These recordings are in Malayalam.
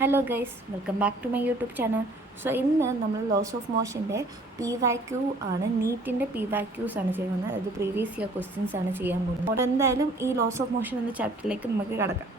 Hello guys, welcome back to my YouTube channel. So ഇന്ന് നമ്മൾ ലോസ് ഓഫ് മോഷൻ്റെ PYQ ആണ്, നീറ്റിൻ്റെ PYQs ആണ് ചെയ്യുന്നത്. അത് പ്രീവിയസ് ഇയർ ക്വസ്റ്റ്യൻസ് ആണ് ചെയ്യാൻ പോകുന്നത്. അപ്പോൾ എന്തായാലും ഈ ലോസ് ഓഫ് മോഷൻ എന്ന ചാപ്റ്ററിലേക്ക് നമുക്ക് കടക്കാം.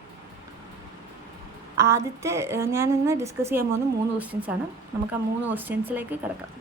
ആദ്യത്തെ ഞാൻ ഇന്ന് ഡിസ്കസ് ചെയ്യാൻ പോകുന്ന 3 ക്വസ്റ്റ്യൻസ് ആണ്. നമുക്ക് ആ 3 ക്വസ്റ്റ്യൻസിലേക്ക് കടക്കാം.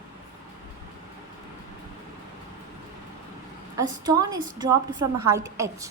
A stone is dropped from a height h.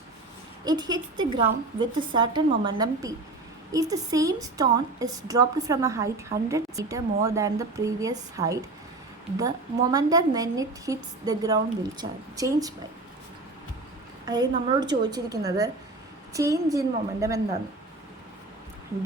It hits the ground with a certain momentum p. If the same stone is dropped from a height 100 meters more than the previous height, the momentum when it hits the ground will change by. അതായത് നമ്മളോട് ചോദിച്ചിരിക്കുന്നത് ചേഞ്ച് ഇൻ മൊമെൻറ്റം എന്താണ്?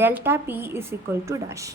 Delta P is equal to dash.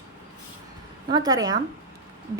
നമുക്കറിയാം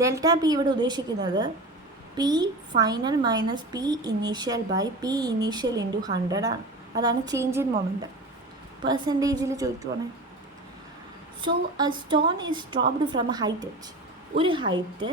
ഡെൽറ്റ പി ഇവിടെ ഉദ്ദേശിക്കുന്നത് P final minus P initial by P initial into 100 ആണ്. അതാണ് ചേഞ്ച് ഇൻ മൊമെൻറ്റം. പെർസെൻറ്റേജിൽ ചോദിക്കുവാണ്. So a stone is dropped from a height H. ഒരു ഹൈറ്റ്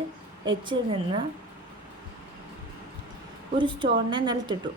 എച്ചിൽ നിന്ന് ഒരു സ്റ്റോണിനെ നിലത്തിട്ടു.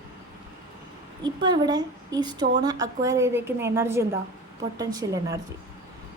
ഇപ്പോൾ ഇവിടെ ഈ സ്റ്റോണ് അക്വയർ ചെയ്തേക്കുന്ന എനർജി എന്താ? Potential energy.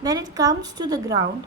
When it comes to the ground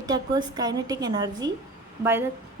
it acquires kinetic energy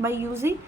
by using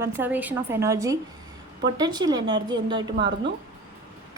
conservation of energy. Potential energy എന്തായിട്ട് മാറുന്നു?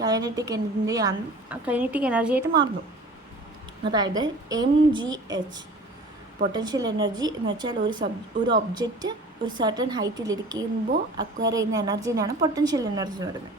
കൈനറ്റിക് എനർജി ആയിട്ട് മാറുന്നു. അതായത് MgH. പൊട്ടൻഷ്യൽ എനർജി എന്ന് വെച്ചാൽ ഒരു ഒബ്ജക്റ്റ് ഒരു സർട്ടൺ ഹൈറ്റിലിരിക്കുമ്പോൾ അക്വയർ ചെയ്യുന്ന എനർജിനാണ് പൊട്ടൻഷ്യൽ എനർജി എന്ന് പറയുന്നത്.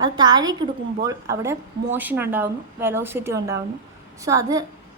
അത് താഴേക്ക് എടുക്കുമ്പോൾ അവിടെ മോഷൻ ഉണ്ടാകുന്നു, വെലോസിറ്റി ഉണ്ടാകുന്നു. സോ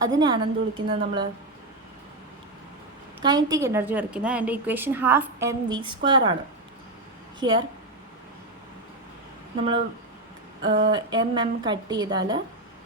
അതിനെയാണ് എന്ത് വിളിക്കുന്നത്? നമ്മൾ കൈനറ്റിക് എനർജി വരയ്ക്കുന്നത്. അതിൻ്റെ ഇക്വേഷൻ ½ ആണ്. ഹിയർ നമ്മൾ കട്ട് ചെയ്താൽ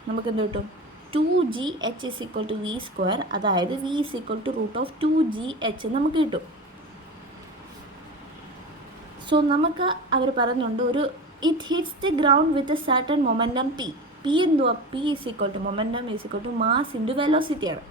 നമുക്ക് എന്ത് കിട്ടും? 2gh is equal to v². അതായത് v is equal to √2gh നമുക്ക് കിട്ടും. സോ നമുക്ക് അവർ പറയുന്നുണ്ട് it hits the ground with a certain momentum P എന്തുവാ? P is equal to momentum is equal to mass into വെലോസിറ്റിയാണ്.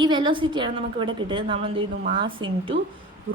ഈ വെലോസിറ്റിയാണ് നമുക്ക് ഇവിടെ കിട്ടിയത്. നമ്മൾ എന്ത് ചെയ്യുന്നു? മാസ് ഇൻറ്റു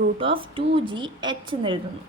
√2gh എന്ന് എഴുതുന്നു.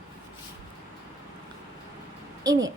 ഇനി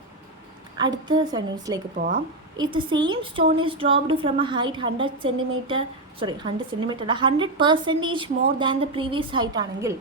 അടുത്ത സെൻറ്റൻസിലേക്ക് പോവാം. If the same stone is dropped from a height 100% more than the previous height ആണെങ്കിൽ,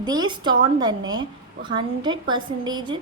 ഇതേ സ്റ്റോൺ തന്നെ 100%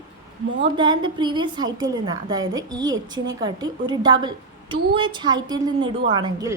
മോർ ദാൻ ദ പ്രീവിയസ് ഹൈറ്റിൽ നിന്ന്, അതായത് ഈ എച്ചിനെ കാട്ടി ഒരു ഡബിൾ 2h ഹൈറ്റിൽ നിന്ന് ഇടുവാണെങ്കിൽ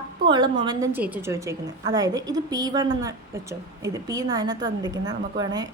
അപ്പോൾ ഉള്ള മൊമെൻറ്റം ചോദിച്ചേക്കുന്നത്. അതായത് ഇത് P1 എന്ന് വെച്ചോ. ഇത് P എന്ന് അതിനകത്ത് തന്നിരിക്കുന്നത്. നമുക്ക് വേണേൽ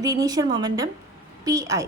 ഇത് ഇനീഷ്യൽ മൊമെൻറ്റം PI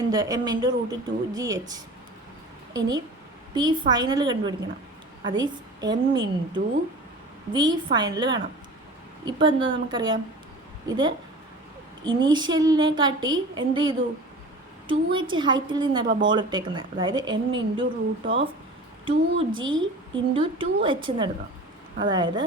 എന്ത് m × √2gh. ഇനി P ഫൈനൽ കണ്ടുപിടിക്കണം. അത് m × v ഫൈനൽ വേണം. ഇപ്പോൾ എന്താ നമുക്കറിയാം, ഇത് ഇനീഷ്യലിനെ കാട്ടി എന്ത് ചെയ്തു? 2h ഹൈറ്റിൽ നിന്നാണ് ബോൾ ഇട്ടേക്കുന്നത്. അതായത് m × √2g × 2h എന്ന് എടുക്കണം. അതായത്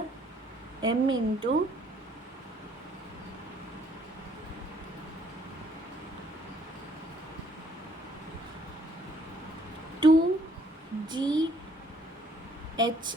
m × GH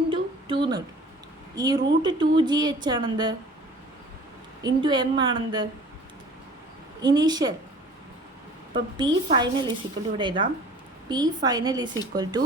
× 2 എന്ന് കിട്ടും. ഈ √2gh ആണെന്ത്? ഇൻറ്റു m ആണെന്ത്? ഇനീഷ്യൽ. ഇപ്പം P final is equal to, ഇവിടെ എഴുതാം, P final is equal to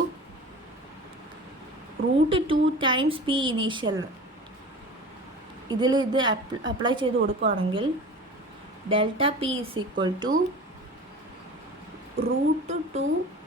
√2 times P initial. ഇത് അപ്ലൈ ചെയ്ത് കൊടുക്കുകയാണെങ്കിൽ delta P is equal to √2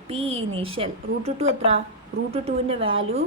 P initial. √2 എത്ര? √2ൻ്റെ വാല്യൂ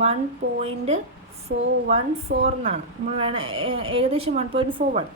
1.414 എന്നാണ്. നമ്മൾ വേണം ഏകദേശം 1.41.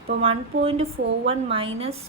അപ്പോൾ 1.41 minus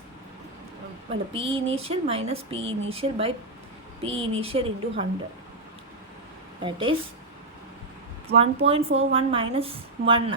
P initial minus P initial by P initial into 100. That is 1.41 minus 1.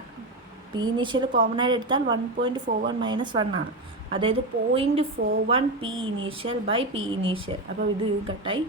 P initial common ആയിട്ട് എടുത്താൽ 1.41 മൈനസ് 1 ആണ്. അതായത് 0.41 P initial by P initial. അപ്പോൾ ഇത് കട്ടായി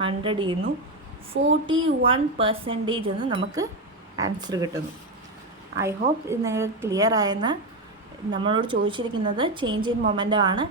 100 ചെയ്യുന്നു. 41% എന്ന് നമുക്ക് ആൻസർ കിട്ടുന്നു. ഐ ഹോപ്പ് ഇത് നിങ്ങൾക്ക് ക്ലിയർ ആയെന്ന്. നമ്മളോട് ചോദിച്ചിരിക്കുന്നത് ചേഞ്ച് ഇൻ മൊമെൻറ്റം ആണ്.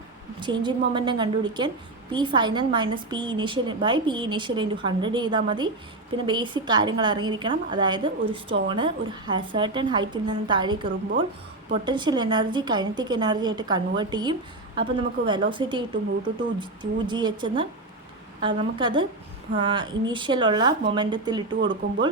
ചേഞ്ച് ഇൻ മൊമെൻറ്റം കണ്ടുപിടിക്കാൻ P final minus P initial by P initial into 100 ചെയ്താൽ മതി. പിന്നെ ബേസിക് കാര്യങ്ങൾ അറിഞ്ഞിരിക്കണം. അതായത് ഒരു സ്റ്റോണ് ഒരു സർട്ടൺ ഹൈറ്റിൽ നിന്ന് താഴേക്ക് എറുമ്പോൾ പൊട്ടൻഷ്യൽ എനർജി കൈനറ്റിക് എനർജി ആയിട്ട് കൺവേർട്ട് ചെയ്യും. അപ്പോൾ നമുക്ക് വെലോസിറ്റി കിട്ടും √2g(h) എന്ന്. നമുക്കത് ഇനീഷ്യലുള്ള മൊമെൻറ്റത്തിൽ ഇട്ട് കൊടുക്കുമ്പോൾ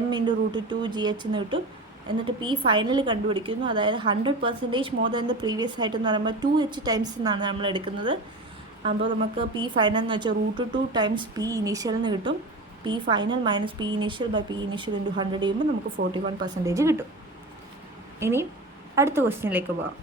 m(√2gh) എന്ന് കിട്ടും. എന്നിട്ട് P ഫൈനൽ കണ്ടുപിടിക്കുന്നു. അതായത് 100% more than the previous height എന്ന് പറയുമ്പോൾ 2h ടൈംസ് എന്നാണ് നമ്മൾ എടുക്കുന്നത്. അപ്പോൾ നമുക്ക് P ഫൈനൽ എന്ന് വെച്ചാൽ √2 ടൈംസ് P ഇനീഷ്യൽ എന്ന് കിട്ടും. P final minus P initial by P initial × 100 ചെയ്യുമ്പോൾ നമുക്ക് 41% കിട്ടും. ഇനി അടുത്ത ക്വസ്റ്റ്യനിലേക്ക് പോകാം.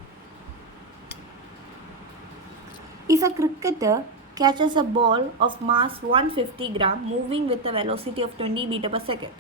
If a cricketer catches a ball of mass 150 gram moving with a velocity of 20 meter per second,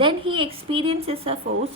then he experiences a force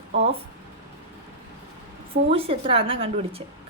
എത്ര ആണെന്ന്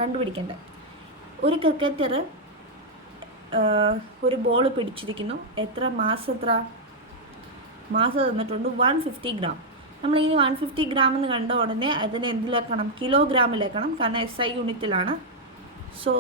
കണ്ടുപിടിക്കേണ്ടത്. ഒരു ക്രിക്കറ്റർ ഒരു ബോൾ പിടിച്ചിരിക്കുന്നു. എത്ര മാസ് തന്നിട്ടുണ്ട് 150 ഗ്രാം. നമ്മളിങ്ങനെ 150 ഗ്രാം എന്ന് കണ്ട ഉടനെ അതിനെ എന്തിലേക്കണം? കിലോഗ്രാമിലേക്കണം. കാരണം SI യൂണിറ്റിലാണ്. സോ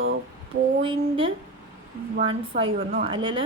0.15 എന്നോ അല്ലെങ്കിൽ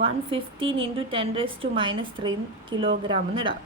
115 × 10⁻³ കിലോഗ്രാം എന്നിടാം.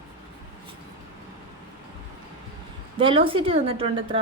വെലോസിറ്റി തന്നിട്ടുണ്ട് എത്ര?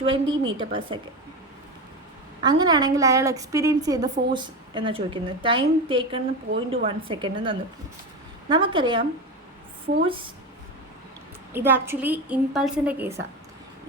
20 മീറ്റർ പെർ സെക്കൻഡ്. അങ്ങനെയാണെങ്കിൽ അയാൾ എക്സ്പീരിയൻസ് ചെയ്ത ഫോഴ്സ് എന്നാ ചോദിക്കുന്നത്. ടൈം ടേക്കൺ 0.1 സെക്കൻഡ് തന്നിട്ടുണ്ട്. നമുക്കറിയാം ഫോഴ്സ് ഇത് ആക്ച്വലി ഇമ്പൾസിൻ്റെ കേസാണ്.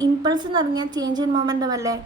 ഇമ്പൾസ് എന്ന് പറഞ്ഞാൽ ചേഞ്ച് ഇൻ മൊമെൻറ്റം അല്ലേ?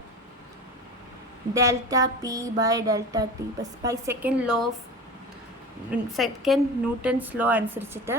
Δp/Δt by second Newton's law അനുസരിച്ചിട്ട്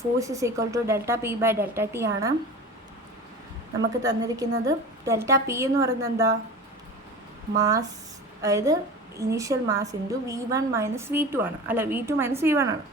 force is equal to Δp/Δt ആണ് നമുക്ക് തന്നിരിക്കുന്നത്. Δp എന്ന് പറയുന്നത് എന്താ? മാസ്, അതായത് initial mass into V1 - V2 ആണ്. അല്ല, V2 - V1 ആണ്.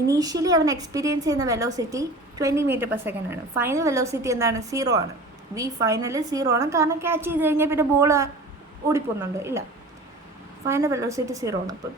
ഇനീഷ്യലി അവൻ എക്സ്പീരിയൻസ് ചെയ്യുന്ന വെലോസിറ്റി 20 മീറ്റർ പെർ സെക്കൻഡ് ആണ്. ഫൈനൽ വെലോസിറ്റി എന്താണ്? 0 ആണ്. V ഫൈനൽ 0 ആണ്. കാരണം ക്യാച്ച് ചെയ്ത് കഴിഞ്ഞാൽ പിന്നെ ബോൾ ഓടിപ്പോകുന്നുണ്ട് ഇല്ല. ഫൈനൽ വെലോസിറ്റി 0 ആണ്. അപ്പം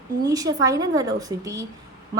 final velocity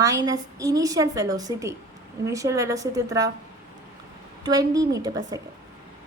minus initial velocity എത്ര? 20 metre per second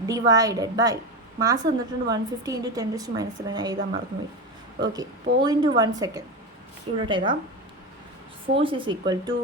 divided by mass വന്നിട്ടുണ്ട് 150 × 10⁻³ ഞാൻ എഴുതാൻ മറന്നുപോയി. ഓക്കെ, 0.1 സെക്കൻഡ് ഇവിടോട്ട് എഴുതാം. Force is equal to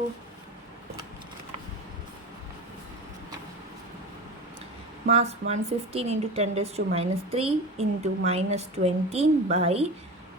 mass 115 × 10⁻³ into -20 by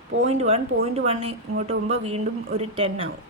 0.1. 0.1 ഇങ്ങോട്ട് പോകുമ്പോൾ വീണ്ടും ഒരു 10 ആവും.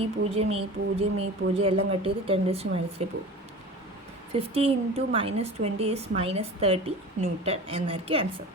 ഈ പൂജ്യം എല്ലാം കട്ട് ചെയ്ത് 10⁻³ പോകും. 50 × -20 is -30 ന്യൂട്ടൺ എന്നായിരിക്കും ആൻസർ.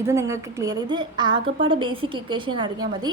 ഇത് നിങ്ങൾക്ക് ക്ലിയർ. ഇത് ആകെപ്പാട് ബേസിക് ഇക്വേഷൻ അറിഞ്ഞാൽ മതി.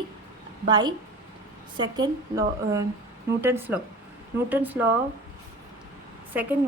By second law, Newton's law second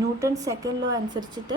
Newton second law അനുസരിച്ചിട്ട്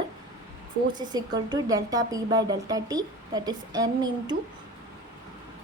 force is equal to Δp/Δt that is m ×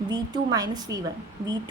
V2 - V1. V2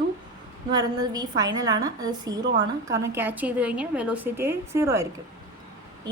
എന്ന് പറയുന്നത് V ഫൈനലാണ്. അത് 0 ആണ്. കാരണം ക്യാച്ച് ചെയ്ത് കഴിഞ്ഞാൽ വെലോസിറ്റി 0 ആയിരിക്കും.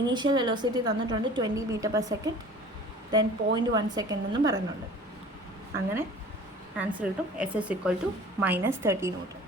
ഇനീഷ്യൽ വെലോസിറ്റി തന്നിട്ടുണ്ട് 20 metre per second. Then 0.1 second എന്നും പറയുന്നുണ്ട്. അങ്ങനെ ആൻസർ കിട്ടും. F is equal to -30 newton.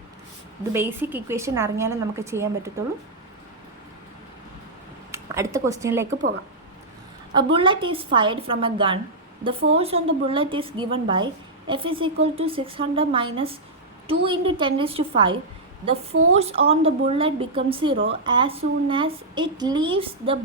ഇത് ബേസിക് ഇക്വേഷൻ അറിഞ്ഞാലേ നമുക്ക് ചെയ്യാൻ പറ്റത്തുള്ളൂ. അടുത്ത ക്വസ്റ്റ്യനിലേക്ക് പോകാം. A bullet is fired from a gun. The force on the bullet is given by F is equal to 600 minus 2 × 10⁵. The force on the bullet becomes 0 as soon as it leaves the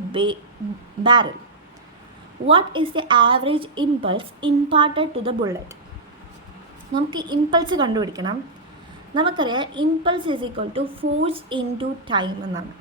barrel. What is the average impulse imparted to the bullet? നമുക്ക് ഇമ്പൾസ് കണ്ടുപിടിക്കണം. നമുക്കറിയാം impulse is equal to force into time എന്നാണ്.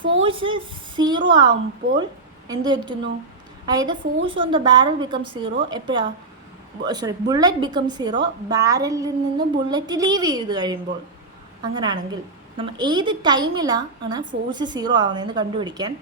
ഫോഴ്സ് 0 ആകുമ്പോൾ എന്ത് പറ്റുന്നു? അതായത് force on the barrel become 0 എപ്പോഴാണ്? ബുള്ളറ്റ് ബിക്കം 0 ബാരലിൽ നിന്ന് ബുള്ളറ്റ് ലീവ് ചെയ്ത് കഴിയുമ്പോൾ. അങ്ങനെയാണെങ്കിൽ നമ്മൾ ഏത് ടൈമിലാണ് ഫോഴ്സ് 0 ആവുന്നതെന്ന് കണ്ടുപിടിക്കാൻ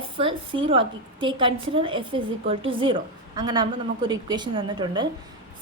എഫ് 0 ആക്കി consider F is equal to 0. അങ്ങനെ ആകുമ്പോൾ നമുക്കൊരു ഇക്വേഷൻ തന്നിട്ടുണ്ട്.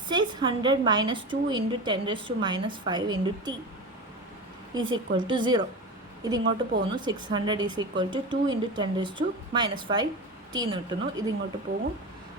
600 minus 2 × 10⁻⁵ into t is equal to 0. ഇതിങ്ങോട്ട് പോകുന്നു. 600 is equal to 2 × 10⁻⁵ t എന്ന് കിട്ടുന്നു. ഇതിങ്ങോട്ട് പോകും.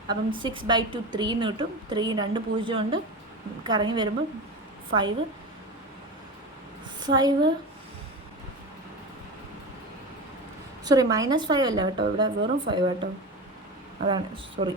അപ്പം 6/2 3 എന്ന് കിട്ടും. 3 2 0 ഉണ്ട്. കറങ്ങി വരുമ്പോൾ 5 -5 അല്ല കേട്ടോ, ഇവിടെ വെറും 5 കേട്ടോ. അതാണ്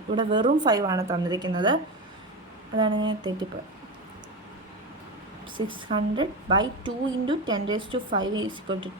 ഇവിടെ വെറും 5 ആണ് തന്നിരിക്കുന്നത്. അതാണ് ഞാൻ തെറ്റിപ്പോയി. 600 by 2 into 10 raised to 5 is equal to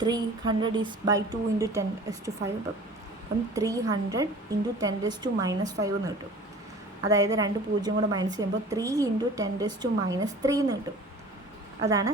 300 is by 2 into 10 raised to 5. അപ്പം 300 into 10 raised to minus 5 എന്ന് കിട്ടും. അതായത് 2 പൂജ്യം കൂടെ മൈനസ് ചെയ്യുമ്പോൾ 3 into 10 raised to minus 3 എന്ന് കിട്ടും. അതാണ്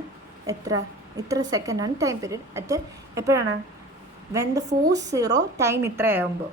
ഇത്ര സെക്കൻഡാണ് ടൈം പീരീഡ് അറ്റ് എപ്പോഴാണ് വെൻ ദ ഫോഴ്സ് 0 ടൈം ഇത്രയാകുമ്പോൾ.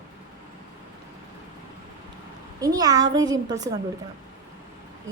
ഇനി ആവറേജ് ഇമ്പൾസ് കണ്ടുപിടിക്കണം.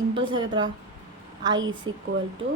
ഇമ്പൾസ് എത്ര? I is equal to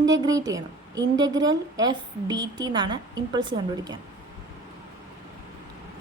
integrate ചെയ്യണം. ഇൻ്റഗ്രൽ എഫ് ഡി ടി എന്നാണ് ഇമ്പൾസ് കണ്ടുപിടിക്കാൻ.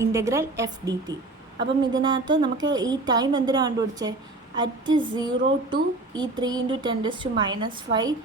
Integral F D T. അപ്പം ഇതിനകത്ത് നമുക്ക് ഈ ടൈം എന്തിനാണ് കണ്ടുപിടിച്ചത്? അറ്റ് 0 to ഈ 3 into 10 raised to minus 5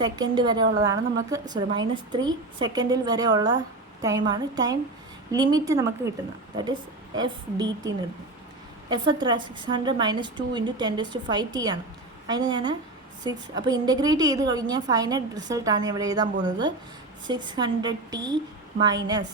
second വരെ ഉള്ളതാണ് നമുക്ക് -3 സെക്കൻഡിൽ വരെ ഉള്ള ടൈമാണ് ടൈം ലിമിറ്റ് നമുക്ക് കിട്ടുന്നത്. That is F D T എന്ന് കിട്ടും. എഫ് എത്ര? 600 minus 2 into 10 raised to 5 t ആണ്. അതിന് ഞാൻ 6 അപ്പോൾ ഇൻ്റഗ്രേറ്റ് ചെയ്ത് കഴിഞ്ഞാൽ ഫൈനൽ റിസൾട്ടാണ് ഇവിടെ എഴുതാൻ പോകുന്നത്. 600t minus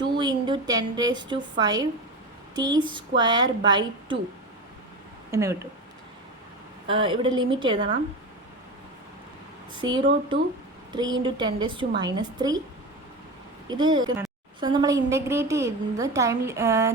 2 into 10 raised to 5 t square by 2 എന്ന് കിട്ടും. ഇവിടെ ലിമിറ്റ് എഴുതണം. 0 to 3 into 10 raised to minus 3. ഇത് സോ നമ്മൾ ഇൻ്റഗ്രേറ്റ് ചെയ്യുന്നത്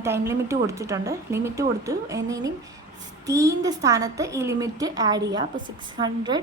ടൈം ലിമിറ്റ് കൊടുത്തിട്ടുണ്ട്. ലിമിറ്റ് കൊടുത്തു. ഇനി ടീൻ്റെ സ്ഥാനത്ത് ഈ ലിമിറ്റ് ആഡ് ചെയ്യുക. അപ്പോൾ 600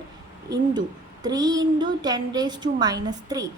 into 3 into 10 raised to minus 3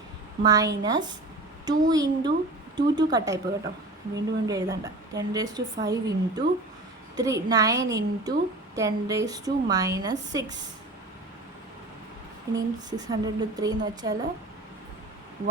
minus 2 into 2 കട്ടായിപ്പോൾ കേട്ടോ, വീണ്ടും എഴുതണ്ട. 10 raised to 5 into 3 9 into 10 raised to minus 6. ഇനിയും 600 to 3 എന്ന് വെച്ചാൽ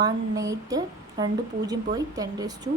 18 2 0 പോയി 10 raised to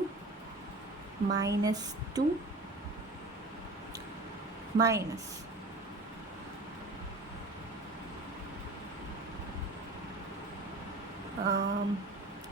minus 2 minus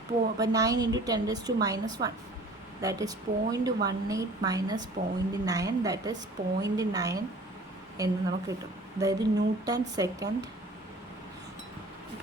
അപ്പോൾ 9 into 10 raised to minus 1, that is 0.18 minus 0.9, that is 0.9 എന്ന് നമുക്ക് കിട്ടും. അതായത് ന്യൂട്ടൺ സെക്കൻഡ്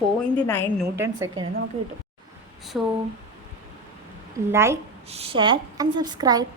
0.9 ന്യൂട്ടൺ സെക്കൻഡ് നമുക്ക് കിട്ടും. So like, share and subscribe.